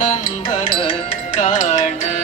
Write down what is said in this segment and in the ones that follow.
நண்பர காணனே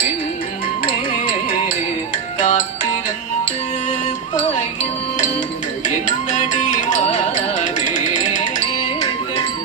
பின்னே காத்திருந்து பயன் என்னடி வாரே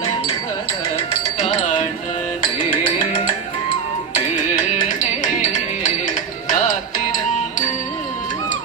நண்பர காணனே பின்னே காத்திருந்து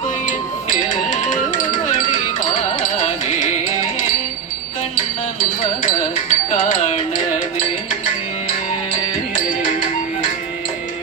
பயன் என்னடி வாரே கண்ணன்பர காணனே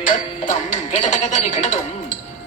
தத்தம் கெடதகதரி கெடதும்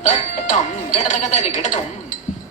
தத்தம் கெடதகதரி கெடதும்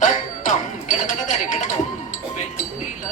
தத்தம் கெடதகதரி கெடதும் வெண்ணில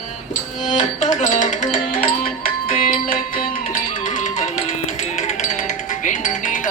பரவும் வேளக்கண்ணில் வல்கு வெண்ணில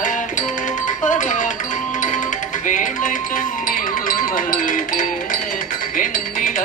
பரவும் வேளக்கண்ணில் வல்கு வெண்ணில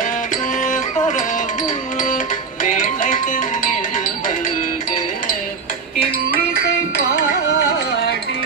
பரவும் வேளக்கண்ணில் வல்கு இன்னிசை பாடி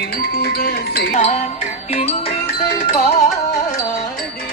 இன்புரசையான் இன்னிசை பாடி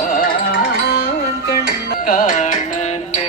இன்புரசேவான் கண்ண காணனே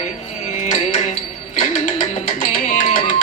பின்னே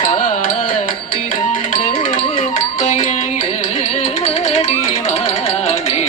காத்திருந்து பயனடிவானே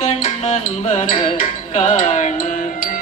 கண்ணன்பர காணனே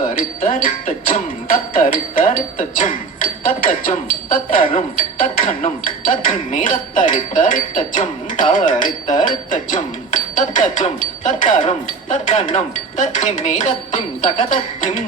தரித்தரித்தச்சும் தத்தரித்தரித்தச்சும் தத்தச்சும் தத்தரும் தத்தன்னும் தத்துமே தத்தரித்தரித்தச்சும் தரித்தரித்தச்சும் தத்தச்சும் தத்தரும் தத்தன்னும் தத்திமே தத்திம் தகதத்திம்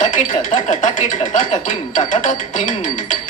தக்கிட்ட தக்க தக்கிட்ட தக்கதிம் தகதத்திம்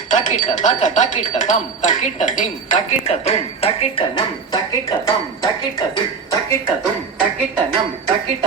தக்கிட்ட தக்க தக்கிட்ட தம் தக்கிட்ட திம் தக்கிட்ட தும் தக்கிட்ட நம் தக்கிட்ட தம் தக்கிட்ட திம் தக்கிட்ட தும் தக்கிட்ட நம் தக்கிட்ட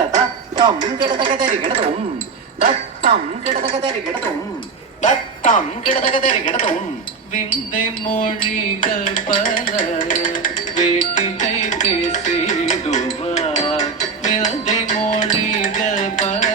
தம் கிடதகதரி கிடதும் தத்தம் கிடதகதரி கிடதும் தத்தம் கிடதகதரி கிடதும் விந்தை மொழிகள் பல வேட்டிகை பேசிடுவார் விந்தை மொழிகள் பல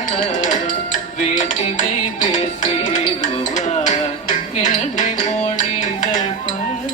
வேட்டிகை பேசிடுவார் விந்தை மொழிகள் பல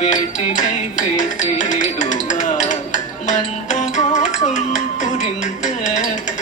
வேட்டிகை பேசிடுவார் மந்தகாசம் புரிந்து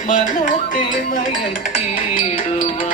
மனத்தை மயக்கிடுவார்